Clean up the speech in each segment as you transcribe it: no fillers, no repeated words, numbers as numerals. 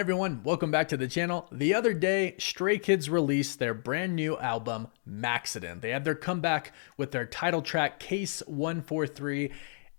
Everyone, welcome back to the channel. The other day, Stray Kids released their brand new album, Maxident. They had their comeback with their title track, Case 143,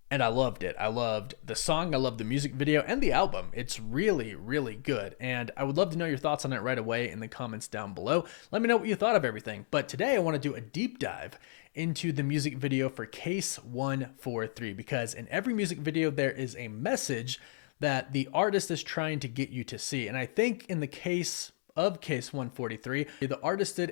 and I loved it. I loved the song, I loved the music video, and the album. It's really, really good, and I would love to know your thoughts on it right away in the comments down below. Let me know what you thought of everything, but today I want to do a deep dive into the music video for Case 143, because in every music video there is a message that the artist is trying to get you to see. And I think in the case of Case 143, the artist did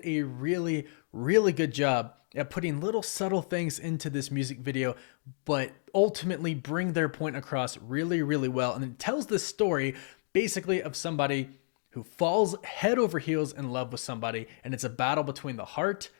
a really, really good job at putting little subtle things into this music video, but ultimately bring their point across really, really well. And it tells this story basically of somebody who falls head over heels in love with somebody, and it's a battle between the heart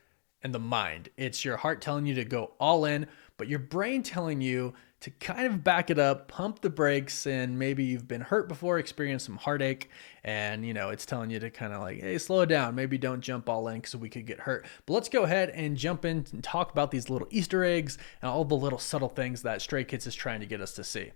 and the mind. It's your heart telling you to go all in, but your brain telling you to kind of back it up, pump the brakes, and maybe you've been hurt before, experienced some heartache, and it's telling you to kind of like, hey, slow down, maybe don't jump all in because we could get hurt. But let's go ahead and jump in and talk about these little Easter eggs and all the little subtle things that Stray Kids is trying to get us to see.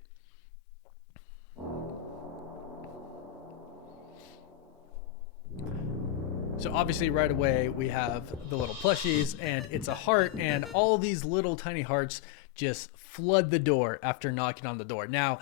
So obviously right away we have the little plushies, and it's a heart, and all these little tiny hearts just flood the door after knocking on the door. Now,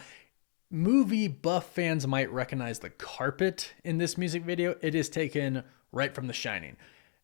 movie buff fans might recognize the carpet in this music video. It is taken right from The Shining.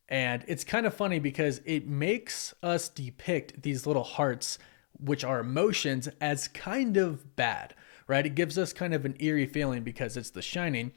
And it's kind of funny because it makes us depict these little hearts, which are emotions, as kind of bad, right? It gives us kind of an eerie feeling because it's The Shining.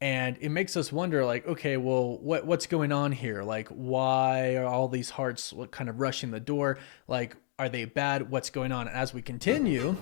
And it makes us wonder, like, okay, well, what's going on here? Like, why are all these hearts kind of rushing the door? Like, are they bad? What's going on? And as we continue,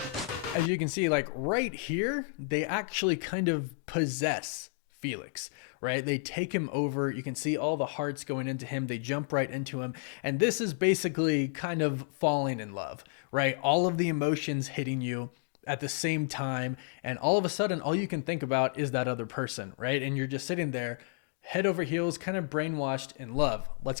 as you can see, like right here, they actually kind of possess Felix, right? They take him over. You can see all the hearts going into him. They jump right into him. And this is basically kind of falling in love, right? All of the emotions hitting you at the same time, and all of a sudden all you can think about is that other person, right? And you're just sitting there head over heels, kind of brainwashed in love. Let's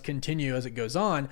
continue as it goes on.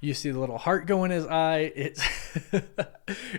You see the little heart go in his eye. It's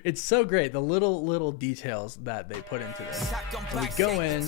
it's so great, the little details that they put into this. And we go in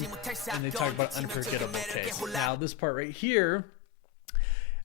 and they talk about unforgettable case. Now this part right here,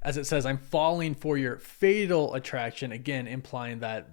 as it says, I'm falling for your fatal attraction, again implying that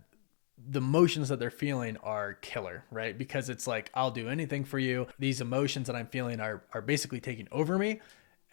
the emotions that they're feeling are killer, right? Because it's like, I'll do anything for you. These emotions that I'm feeling are basically taking over me,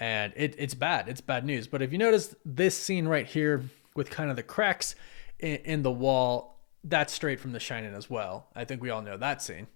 and it's bad. It's bad news. But if you notice this scene right here with kind of the cracks in the wall, that's straight from The Shining as well. I think we all know that scene.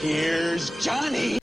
Here's Johnny.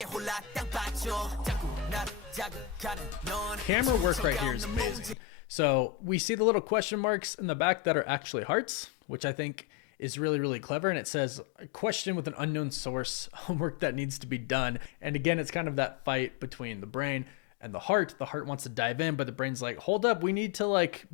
Camera work right here is amazing. So we see the little question marks in the back that are actually hearts, which I think is really, really clever. And it says, a question with an unknown source, homework that needs to be done. And again, it's kind of that fight between the brain and the heart. The heart wants to dive in, but the brain's like, hold up, we need to like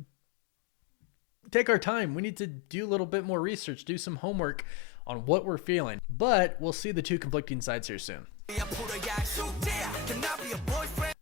take our time. We need to do a little bit more research, do some homework on what we're feeling. But we'll see the two conflicting sides here soon.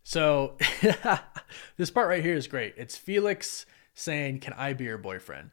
So this part right here is great. It's Felix saying, can I be your boyfriend?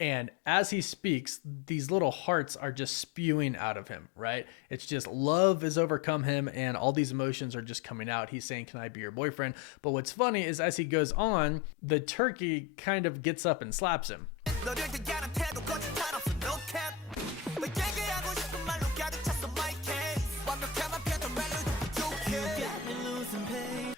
And as he speaks, these little hearts are just spewing out of him, right? It's just love has overcome him, and all these emotions are just coming out. He's saying, can I be your boyfriend? But what's funny is as he goes on, the turkey kind of gets up and slaps him.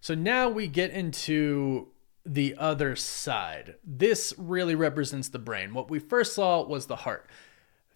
So now we get into the other side. This really represents the brain. What we first saw was the heart.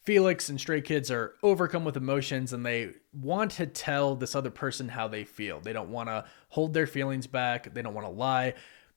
Felix and Stray Kids are overcome with emotions, and they want to tell this other person how they feel. They don't want to hold their feelings back. They don't want to lie.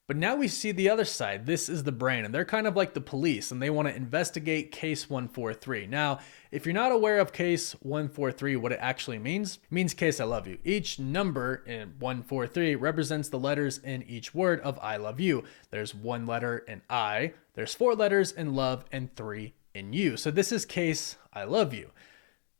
But now we see the other side. This is the brain, and they're kind of like the police, and they want to investigate Case 143. Now, if you're not aware of Case 143, what it actually means, it means Case I love you. Each number in 143 represents the letters in each word of I love you. There's one letter in I, there's 4 letters in love, and 3 in you. So this is Case I love you.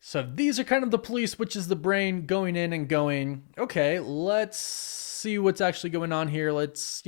So these are kind of the police, which is the brain going in and going, okay, let's see what's actually going on here. Let's,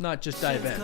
not just dive in.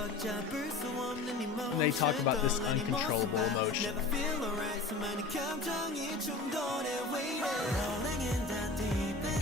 And they talk about this uncontrollable emotion.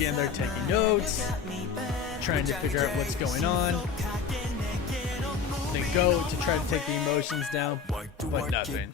Again, they're taking notes, trying to figure out what's going on. They go to try to take the emotions down, but nothing.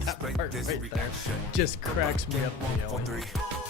That part right there just cracks me up, Neil.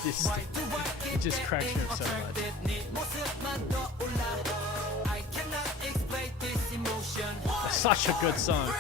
It just cracks me up so much. Such a good song.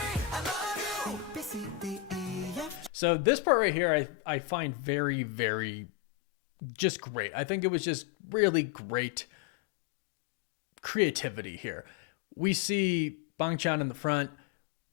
So this part right here, I find very, very just great. I think it was just really great creativity here. We see Bangchan in the front,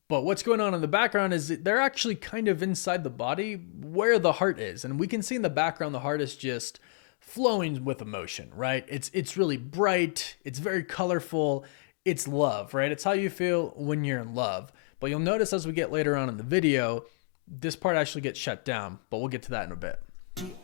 but what's going on in the background is that they're actually kind of inside the body where the heart is. And we can see in the background, the heart is just flowing with emotion, right? It's really bright. It's very colorful. It's love, right? It's how you feel when you're in love. But you'll notice as we get later on in the video, this part actually gets shut down, but we'll get to that in a bit.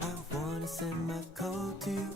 I wanna send my code to you.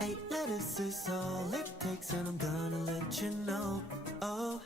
8 letters is all it takes, and I'm gonna let you know. Oh.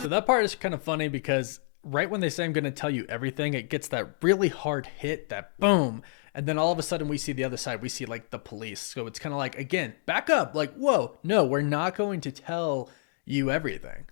So that part is kind of funny because right when they say I'm going to tell you everything, it gets that really hard hit, that boom. And then all of a sudden we see the other side. We see like the police. So it's kind of like, again, back up. Like, whoa, no, we're not going to tell you everything.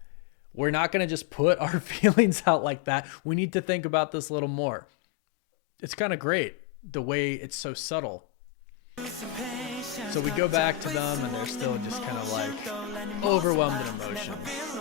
We're not going to just put our feelings out like that. We need to think about this a little more. It's kind of great the way it's so subtle. So we go back to them and they're still just kind of like overwhelmed in emotion,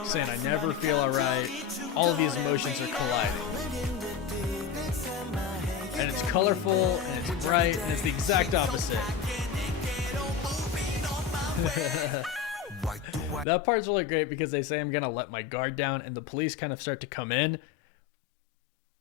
saying, I never feel all right. All of these emotions are colliding. And it's colorful and it's bright and it's the exact opposite. That part's really great because they say I'm going to let my guard down and the police kind of start to come in.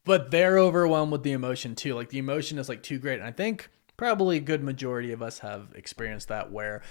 But they're overwhelmed with the emotion too. Like the emotion is like too great. And I think probably a good majority of us have experienced that where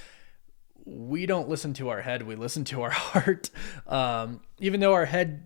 we don't listen to our head, we listen to our heart. Even though our head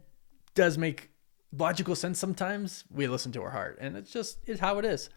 does make logical sense sometimes, we listen to our heart. And it's how it is.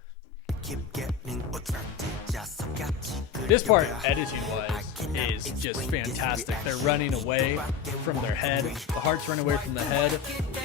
This part, editing-wise, is just fantastic. They're running away from their head. The heart's running away from the head.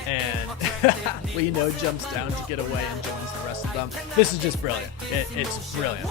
And Lino jumps down to get away and joins the rest of them. This is just brilliant. It's brilliant.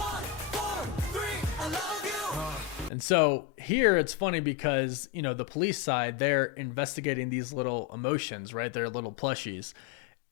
And so here it's funny because, you know, the police side, they're investigating these little emotions, right? They're little plushies.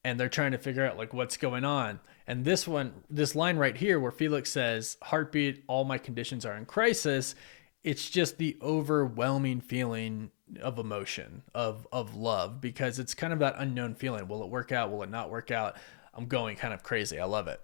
And they're trying to figure out like what's going on. And this line right here where Felix says, heartbeat, all my conditions are in crisis. It's just the overwhelming feeling of emotion, of love, because it's kind of that unknown feeling. Will it work out? Will it not work out? I'm going kind of crazy. I love it.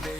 Ooh,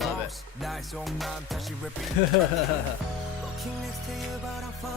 love it.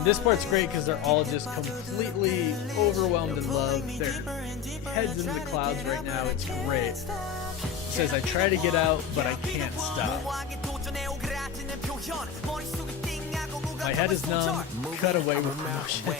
This part's great because they're all just completely overwhelmed in love. Their heads in the clouds right now. It's great. It says, I try to get out, but I can't stop. My head is numb, cut away with emotion.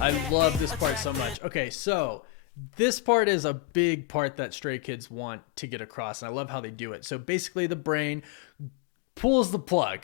I love this part so much. Okay, so this part is a big part that Stray Kids want to get across, and I love how they do it. So basically the brain pulls the plug.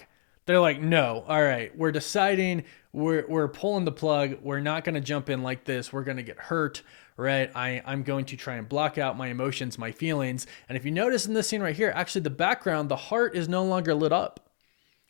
They're like, no, all right, we're deciding, we're pulling the plug. We're not going to jump in like this. We're going to get hurt, right? I'm going to try and block out my emotions, my feelings. And if you notice in this scene right here, actually the background, the heart is no longer lit up,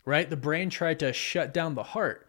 right? The brain tried to shut down the heart.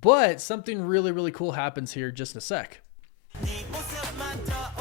But something really, really cool happens here just in a sec.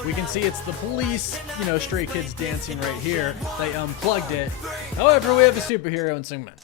We can see it's the police, you know, Stray Kids dancing right here. They unplugged it. However, we have a superhero in Seungmin.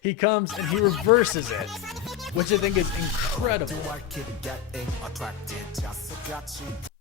He comes and he reverses it, which I think is incredible.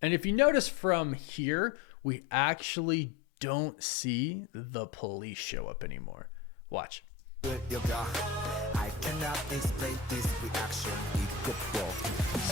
And if you notice from here, we actually don't see the police show up anymore. Watch. See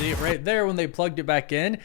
it right there when they plugged it back in?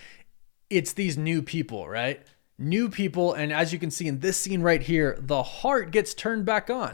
It's these new people, right? new people. And as you can see in this scene right here, the heart gets turned back on.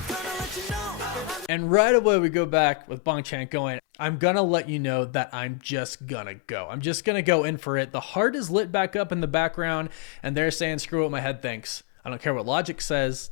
And right away we go back with Bang Chan going, I'm gonna let you know that I'm just gonna go. I'm just gonna go in for it. The heart is lit back up in the background and they're saying, screw what my head thinks. I don't care what logic says.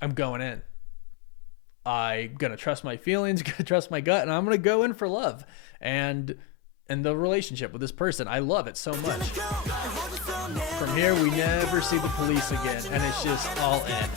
I'm going in. I'm gonna trust my feelings, gonna trust my gut, and I'm gonna go in for love and the relationship with this person. I love it so much. From here, we never see the police again, and it's just all in.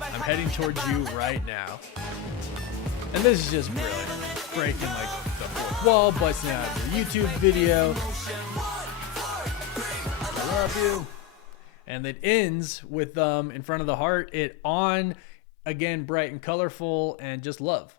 I'm heading towards you right now. And this is just brilliant. Breaking like the fourth wall, busting out of your YouTube video. I love you. And it ends with in front of the heart, it on again, bright and colorful, and just love.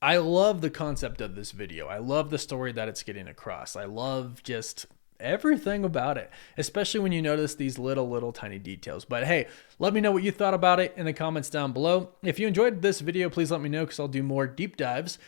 I love the concept of this video. I love the story that it's getting across. I love just everything about it, especially when you notice these little tiny details. But hey, let me know what you thought about it in the comments down below. If you enjoyed this video, please let me know, because I'll do more deep dives,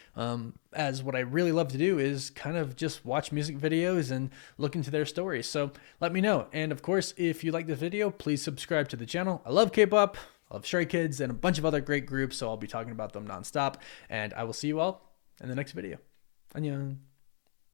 as what I really love to do is kind of just watch music videos and look into their stories. So let me know. And of course, if you like this video, please subscribe to the channel. I love Kpop, I love Stray Kids, and a bunch of other great groups, so I'll be talking about them nonstop. And I will see you all in the next video. Annyeong.